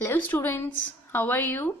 Hello students, how are you?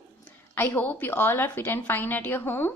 I hope you all are fit and fine at your home.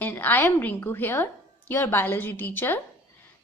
And I am Rinku here, your biology teacher.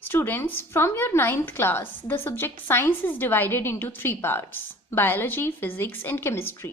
Students, from your ninth class, the subject science is divided into three parts: biology, physics and chemistry,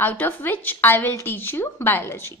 out of which I will teach you biology.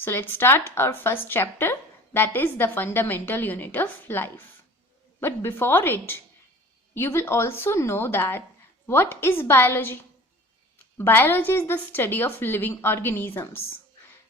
So let's start our first chapter, that is the fundamental unit of life. But before it, you will also know that what is biology? Biology is the study of living organisms.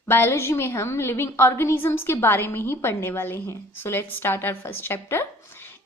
Biology में हम living organisms के बारे में ही पढ़ने वाले हैं. So let's start our first chapter.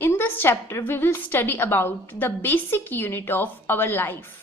In this chapter we will study about the basic unit of our life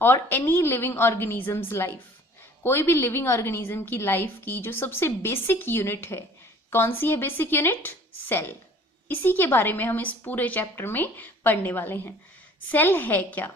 और any living organisms life. कोई भी लिविंग ऑर्गेनिज्म की लाइफ की जो सबसे बेसिक यूनिट है, कौन सी है बेसिक यूनिट? सेल. इसी के बारे में हम इस पूरे चैप्टर में पढ़ने वाले हैं. सेल है क्या?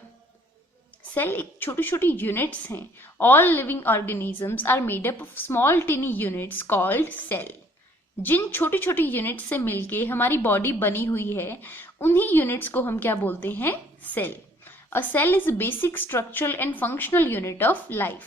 सेल एक छोटी छोटी यूनिट्स हैं. All living organisms are made up of small tiny units called cell. जिन छोटी छोटी यूनिट्स से मिलके हमारी बॉडी बनी हुई है, उन्हीं यूनिट्स को हम क्या बोलते हैं? Cell. A cell is basic structural and functional unit of life.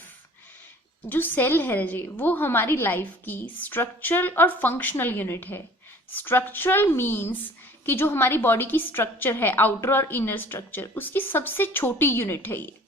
जो सेल है जी, वो हमारी लाइफ की स्ट्रक्चरल और फंक्शनल यूनिट है. स्ट्रक्चरल मीन्स कि जो हमारी बॉडी की स्ट्रक्चर है, आउटर और इनर स्ट्रक्चर, उसकी सबसे छोटी यूनिट है ये.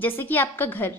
जैसे कि आपका घर,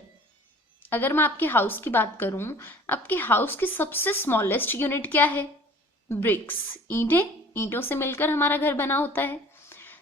अगर मैं आपके हाउस की बात करूं, आपके हाउस की सबसे स्मॉलेस्ट यूनिट क्या है? ब्रिक्स, ईंटें. ईंटों से मिलकर हमारा घर बना होता है.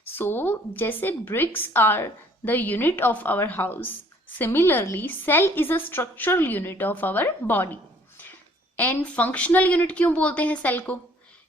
सो जैसे bricks are the unit of our house, similarly cell is a structural unit of our body. And functional unit क्यों बोलते हैं सेल को?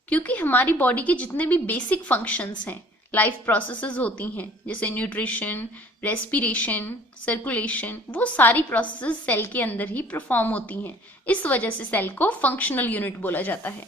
क्योंकि हमारी बॉडी के जितने भी बेसिक फंक्शंस हैं, लाइफ प्रोसेसेस होती हैं, जैसे न्यूट्रिशन, रेस्पिरेशन, सर्कुलेशन, वो सारी प्रोसेसेस सेल के अंदर ही परफॉर्म होती हैं. इस वजह से सेल को फंक्शनल यूनिट बोला जाता है.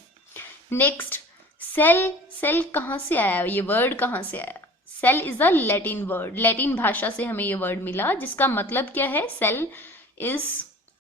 Next, cell. सेल कहाँ से आया? ये वर्ड कहाँ से आया? Cell is a Latin word. Latin भाषा से हमें ये वर्ड मिला, जिसका मतलब क्या है? Cell is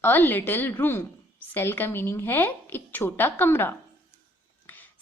a little room. Cell का मीनिंग है एक छोटा कमरा.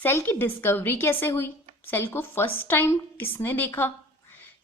सेल की डिस्कवरी कैसे हुई? सेल को फर्स्ट टाइम किसने देखा?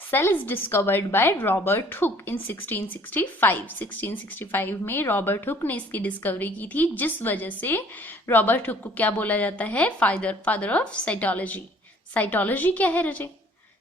Cell is discovered by Robert Hooke in 1665. 1665 में रॉबर्ट हुक ने इसकी डिस्कवरी की थी, जिस वजह से रॉबर्ट हुक को क्या बोला जाता है? Father of cytology. साइटोलॉजी क्या है रजे?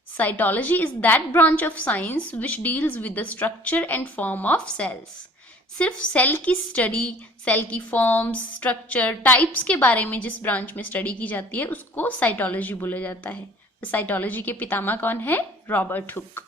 Cytology is that branch of science which deals with the structure and form of cells. सिर्फ सेल की स्टडी, सेल की फॉर्म्स, स्ट्रक्चर, टाइप्स के बारे में जिस ब्रांच में स्टडी की जाती है, उसको साइटोलॉजी बोला जाता है. साइटोलॉजी के पितामह कौन है? Robert Hooke.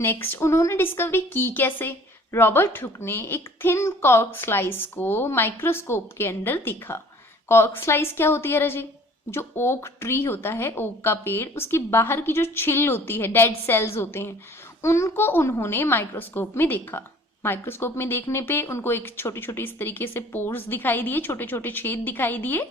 नेक्स्ट, उन्होंने डिस्कवरी की कैसे? रॉबर्ट हुक ने एक थिन कॉर्क स्लाइस को माइक्रोस्कोप के अंदर देखा. कॉर्क स्लाइस क्या होती है रजी? जो ओक ट्री होता है, ओक का पेड़, उसकी बाहर की जो छिल होती है, डेड सेल्स होते हैं, उनको उन्होंने माइक्रोस्कोप में देखा. माइक्रोस्कोप में देखने पे उनको एक छोटे छोटे इस तरीके से पोर्स दिखाई दिए, छोटे छोटे छेद दिखाई दिए.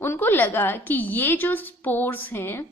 उनको लगा कि ये जो पोर्स हैं,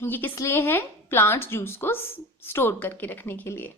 ये किस लिए हैं? प्लांट जूस को स्टोर करके रखने के लिए.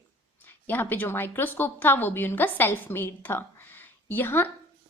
यहाँ पे जो माइक्रोस्कोप था वो भी उनका सेल्फ मेड था. यहाँ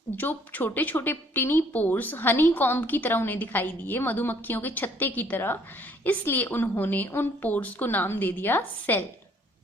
जो छोटे छोटे टिनी पोर्स हनी कॉम्ब की तरह उन्हें दिखाई दिए, मधुमक्खियों के छत्ते की तरह, इसलिए उन्होंने उन पोर्स को नाम दे दिया सेल,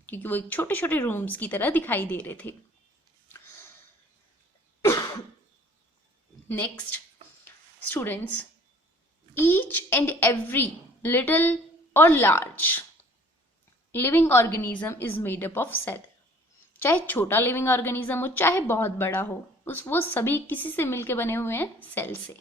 क्योंकि वो एक छोटे छोटे रूम्स की तरह दिखाई दे रहे थे. Next students, each and every little और large living organism is made up of cell. चाहे छोटा लिविंग ऑर्गेनिज्म हो, चाहे बहुत बड़ा हो, वो सभी किसी से मिलके बने हुए हैं? सेल से.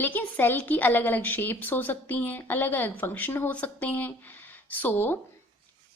लेकिन सेल की अलग अलग शेप्स हो सकती हैं, अलग अलग फंक्शन हो सकते हैं. सो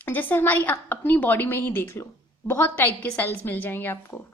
जैसे हमारी अपनी बॉडी में ही देख लो, बहुत टाइप के सेल्स मिल जाएंगे आपको.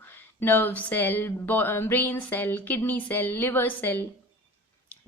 Nerve cell, brain cell, kidney cell, liver cell,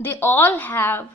they all have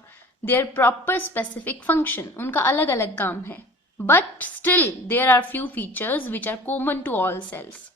their proper specific function. उनका अलग अलग काम है. But still there are few features which are common to all cells.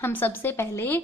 हम सबसे पहले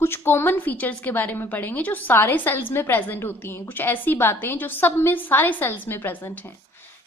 कुछ कॉमन फीचर्स के बारे में पढ़ेंगे जो सारे सेल्स में प्रेजेंट होती हैं. कुछ ऐसी बातें जो सब में, सारे सेल्स में प्रेजेंट हैं.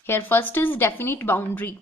Here first is definite boundary.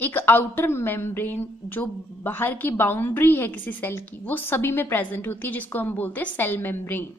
एक आउटर मेम्ब्रेन, जो बाहर की बाउंड्री है किसी सेल की, वो सभी में प्रेजेंट होती है, जिसको हम बोलते हैं सेल मेम्ब्रेन.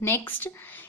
नेक्स्ट,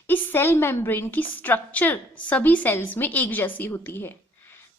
इस सेल मेम्ब्रेन की स्ट्रक्चर सभी सेल्स में एक जैसी होती है.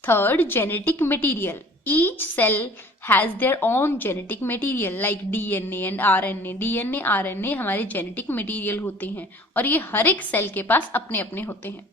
Third, genetic material. Each cell has their own genetic material like DNA and RNA. DNA, RNA हमारे genetic material होते हैं और ये हर एक सेल के पास अपने अपने होते हैं.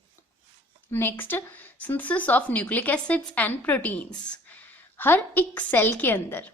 Next, synthesis of nucleic acids and proteins. हर एक सेल के अंदर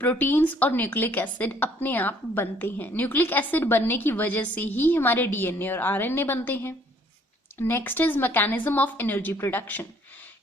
प्रोटीन्स और न्यूक्लिक एसिड अपने आप बनते हैं. न्यूक्लिक एसिड बनने की वजह से ही हमारे डीएनए और आरएनए बनते हैं. Next is mechanism of energy production,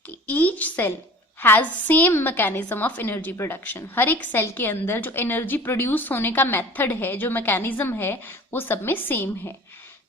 कि each cell has same mechanism of energy production. हर एक सेल के अंदर जो एनर्जी प्रोड्यूस होने का मेथड है, जो मैकेनिज्म है, वो सब में सेम है.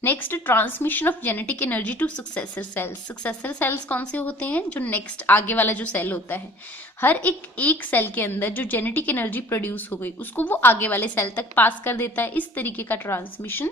Next, transmission of genetic energy to successor cells. Successor cells कौन से होते हैं? जो नेक्स्ट आगे वाला जो सेल होता है. हर एक सेल के अंदर जो जेनेटिक एनर्जी प्रोड्यूस हो गई उसको वो आगे वाले सेल तक पास कर देता है. इस तरीके का ट्रांसमिशन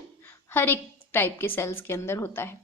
हर एक टाइप के सेल्स के अंदर होता है.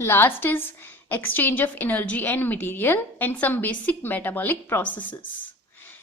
Last is exchange of energy and material and some basic metabolic processes.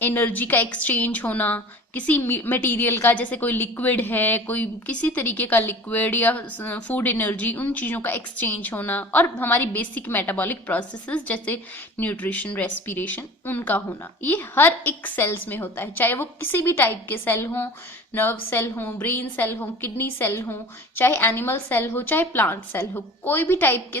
Energy का एक्सचेंज होना, किसी मटेरियल का, जैसे कोई लिक्विड है, कोई किसी तरीके का लिक्विड या फूड एनर्जी, उन चीज़ों का एक्सचेंज होना, और हमारी बेसिक मेटाबॉलिक प्रोसेसेस जैसे न्यूट्रिशन, रेस्पिरेशन, उनका होना. ये हर एक सेल्स में होता है, चाहे वो किसी भी टाइप के सेल हों, नर्व सेल हों, ब्रेन सेल हों, किडनी सेल हों, चाहे एनिमल सेल हो, चाहे प्लांट सेल हो, कोई भी टाइप के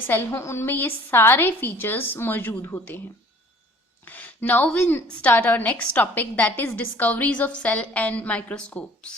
सेल हों, उनमें ये सारे फीचर्स मौजूद होते हैं. Now we start our next topic, that is discoveries of cell and microscopes.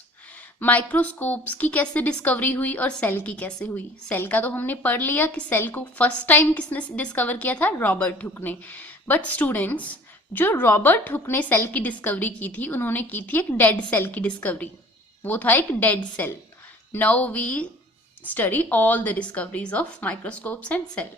Microscopes की कैसे डिस्कवरी हुई और सेल की कैसे हुई. सेल का तो हमने पढ़ लिया कि सेल को फर्स्ट टाइम किसने डिस्कवर किया था? रॉबर्ट हुक ने. बट स्टूडेंट्स, जो रॉबर्ट हुक ने सेल की डिस्कवरी की थी, उन्होंने की थी एक डेड सेल की डिस्कवरी. वो था एक dead cell. Now we study all the discoveries of microscopes and cell.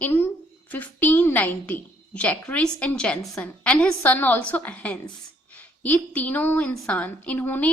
In 1590 Zacharias and Janssen and his son also Hans, ये तीनों इंसान, इन्होंने,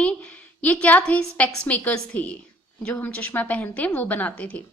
ये क्या थे? स्पेक्स मेकर्स थे. ये जो हम चश्मा पहनते हैं वो बनाते थे.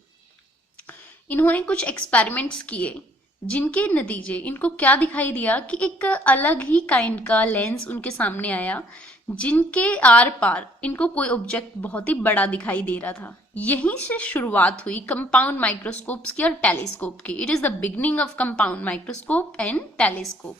इन्होंने कुछ एक्सपेरिमेंट्स किए जिनके नतीजे इनको क्या दिखाई दिया कि एक अलग ही काइंड का लेंस उनके सामने आया, जिनके आर पार इनको कोई ऑब्जेक्ट बहुत ही बड़ा दिखाई दे रहा था. यहीं से शुरुआत हुई कंपाउंड माइक्रोस्कोप्स की और टेलीस्कोप की. It is the beginning of compound microscope and telescope.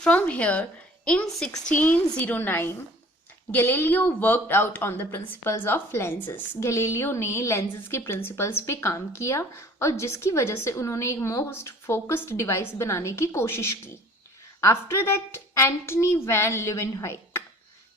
From here in 1609 Galileo worked out on the principles of lenses. Galileo ने लेंसेज के प्रिंसिपल्स पे काम किया और जिसकी वजह से उन्होंने एक मोस्ट फोकस्ड डिवाइस बनाने की कोशिश की. आफ्टर दैट एंटनी वैन लीवेनहाइक,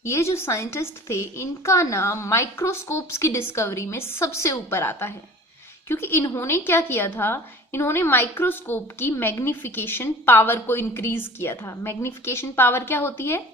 ये जो साइंटिस्ट थे, इनका नाम माइक्रोस्कोप्स की डिस्कवरी में सबसे ऊपर आता है, क्योंकि इन्होंने क्या किया था? इन्होंने माइक्रोस्कोप की मैग्निफिकेशन पावर को इंक्रीज किया था. मैग्निफिकेशन पावर क्या होती है?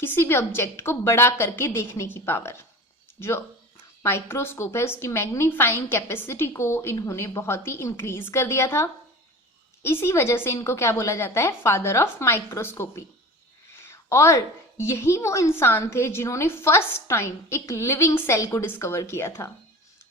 किसी भी ऑब्जेक्ट को बड़ा करके देखने की पावर. जो माइक्रोस्कोप है उसकी मैग्नीफाइंग कैपेसिटी को इन्होंने बहुत ही इंक्रीज कर दिया था. इसी वजह से इनको क्या बोला जाता है? Father of microscopy. और यही वो इंसान थे जिन्होंने फर्स्ट टाइम एक लिविंग सेल को डिस्कवर किया था.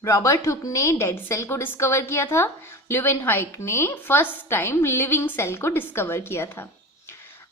रॉबर्ट हुक ने डेड सेल को डिस्कवर किया था, लीवेनहाइक ने फर्स्ट टाइम लिविंग सेल को डिस्कवर किया था.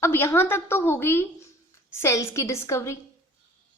अब यहां तक तो हो गई सेल्स की डिस्कवरी.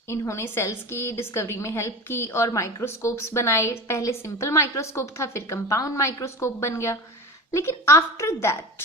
इन्होंने सेल्स की डिस्कवरी में हेल्प की और माइक्रोस्कोप्स बनाए. पहले सिंपल माइक्रोस्कोप था, फिर कंपाउंड माइक्रोस्कोप बन गया. लेकिन आफ्टर दैट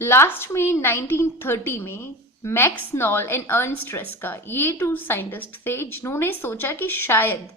लास्ट में 1930 में max knoll and Ernst Ruska, ये 2 साइंटिस्ट थे जिन्होंने सोचा कि शायद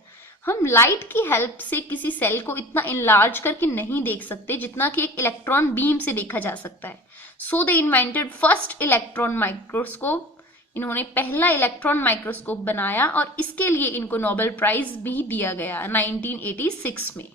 हम लाइट की हेल्प से किसी सेल को इतना इनलार्ज करके नहीं देख सकते जितना कि एक इलेक्ट्रॉन बीम से देखा जा सकता है. सो दे इन्वेंटेड फर्स्ट इलेक्ट्रॉन माइक्रोस्कोप. इन्होंने पहला इलेक्ट्रॉन माइक्रोस्कोप बनाया और इसके लिए इनको नोबेल प्राइज भी दिया गया 1986 में.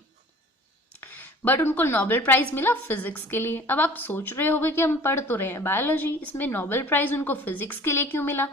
बट उनको नोबेल प्राइज मिला फिजिक्स के लिए. अब आप सोच रहे होंगे कि हम पढ़ तो रहे हैं बायोलॉजी, इसमें नोबेल प्राइज उनको फिजिक्स के लिए क्यों मिला?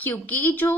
क्योंकि जो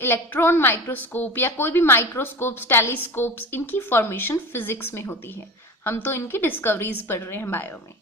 इलेक्ट्रॉन माइक्रोस्कोप या कोई भी माइक्रोस्कोप्स, टेलीस्कोप्स, इनकी फॉर्मेशन फिजिक्स में होती है. हम तो इनकी डिस्कवरीज पढ़ रहे हैं बायो में.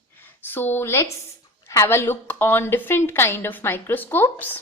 So let's have a look on different kind of microscopes.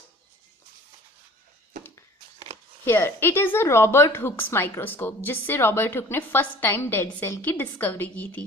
Here it is a Robert Hooke's microscope, जिससे रॉबर्ट हुक ने फर्स्ट टाइम डेड सेल की डिस्कवरी की थी.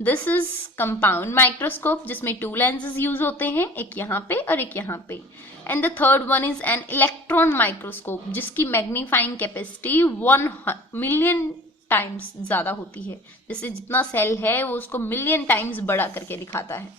दिस इज कंपाउंड माइक्रोस्कोप, जिसमें 2 लेंसेज यूज होते हैं, एक यहाँ पे और एक यहाँ पे. And the third one is an electron microscope, जिसकी मैग्नीफाइंग कैपेसिटी 1 मिलियन टाइम्स ज्यादा होती है. जैसे जितना सेल है वो उसको मिलियन टाइम्स बड़ा करके दिखाता है.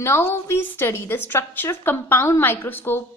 Now we study the structure of compound microscope.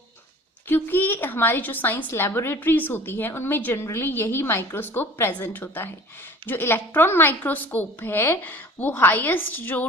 क्योंकि हमारी जो साइंस लेबोरेटरीज होती है उनमें जनरली यही माइक्रोस्कोप प्रेजेंट होता है। जो इलेक्ट्रॉन माइक्रोस्कोप है वो हाईएस्ट जो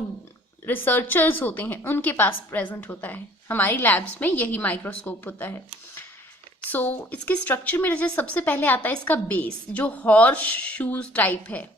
रिसर्चर्स होते हैं उनके पास प्रेजेंट होता है। हमारी लैब्स में यही माइक्रोस्कोप होता है। सो इसके स्ट्रक्चर में जैसे सबसे पहले आता है इसका बेस, जो हॉर्स शूज टाइप है,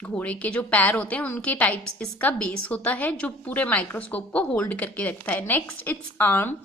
घोड़े के जो पैर होते हैं उनके टाइप्स इसका बेस होता है जो पूरे माइक्रोस्कोप को होल्ड करके रखता है। Next its arm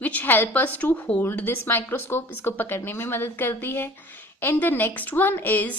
which help us to hold this microscope, इसको पकड़ने में मदद करती है। And the next one is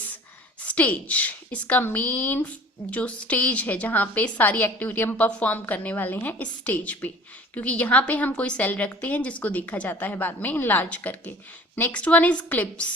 stage, इसका मेन जो स्टेज है जहाँ पे सारी एक्टिविटी हम परफॉर्म करने वाले हैं इस स्टेज पे, क्योंकि यहाँ पे हम कोई सेल रखते हैं जिसको देखा जाता है बाद में इनलार्ज करके। नेक्स्ट वन इज क्लिप्स,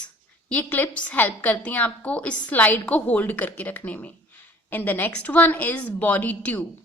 ये क्लिप्स हेल्प करती हैं आपको इस स्लाइड को होल्ड करके रखने में। And the next one is body tube,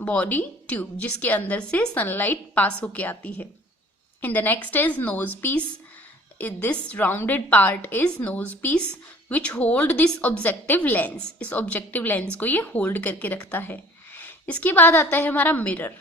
body tube जिसके अंदर से सनलाइट पास होके आती है। And the next is nose piece, this rounded part is nose piece which hold this objective lens, इस ऑब्जेक्टिव लेंस को ये होल्ड करके रखता है। इसके बाद आता है हमारा मिरर,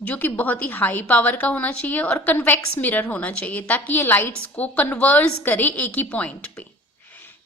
जो कि बहुत ही हाई पावर का होना चाहिए और कन्वेक्स मिरर होना चाहिए ताकि ये लाइट्स को कन्वर्ज करे एक ही पॉइंट पे।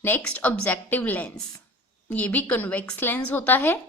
नेक्स्ट ऑब्जेक्टिव लेंस, ये भी कन्वेक्स लेंस होता है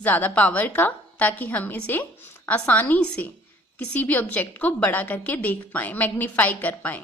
ज़्यादा पावर का, ताकि हम इसे आसानी से किसी भी ऑब्जेक्ट को बड़ा करके देख पाएँ, मैग्नीफाई कर पाएँ।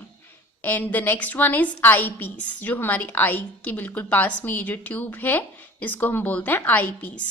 And the next one is eye piece, जो हमारी आई के बिल्कुल पास में ये जो ट्यूब है इसको हम बोलते हैं आई पीस।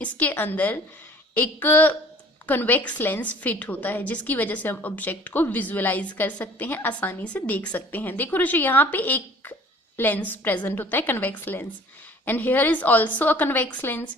इसके अंदर एक कन्वेक्स लेंस फिट होता है जिसकी वजह से हम ऑब्जेक्ट को विजुअलाइज कर सकते हैं, आसानी से देख सकते हैं। देखो रचो यहाँ पे एक लेंस प्रेजेंट होता है, convex lens, and here is also a convex lens.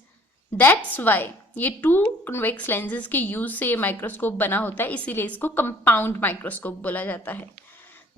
That's why ये टू कन्वेक्स लेंसेज के यूज से ये माइक्रोस्कोप बना होता है, इसीलिए इसको कंपाउंड माइक्रोस्कोप बोला जाता है।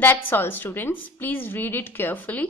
That's all students. Please read it carefully.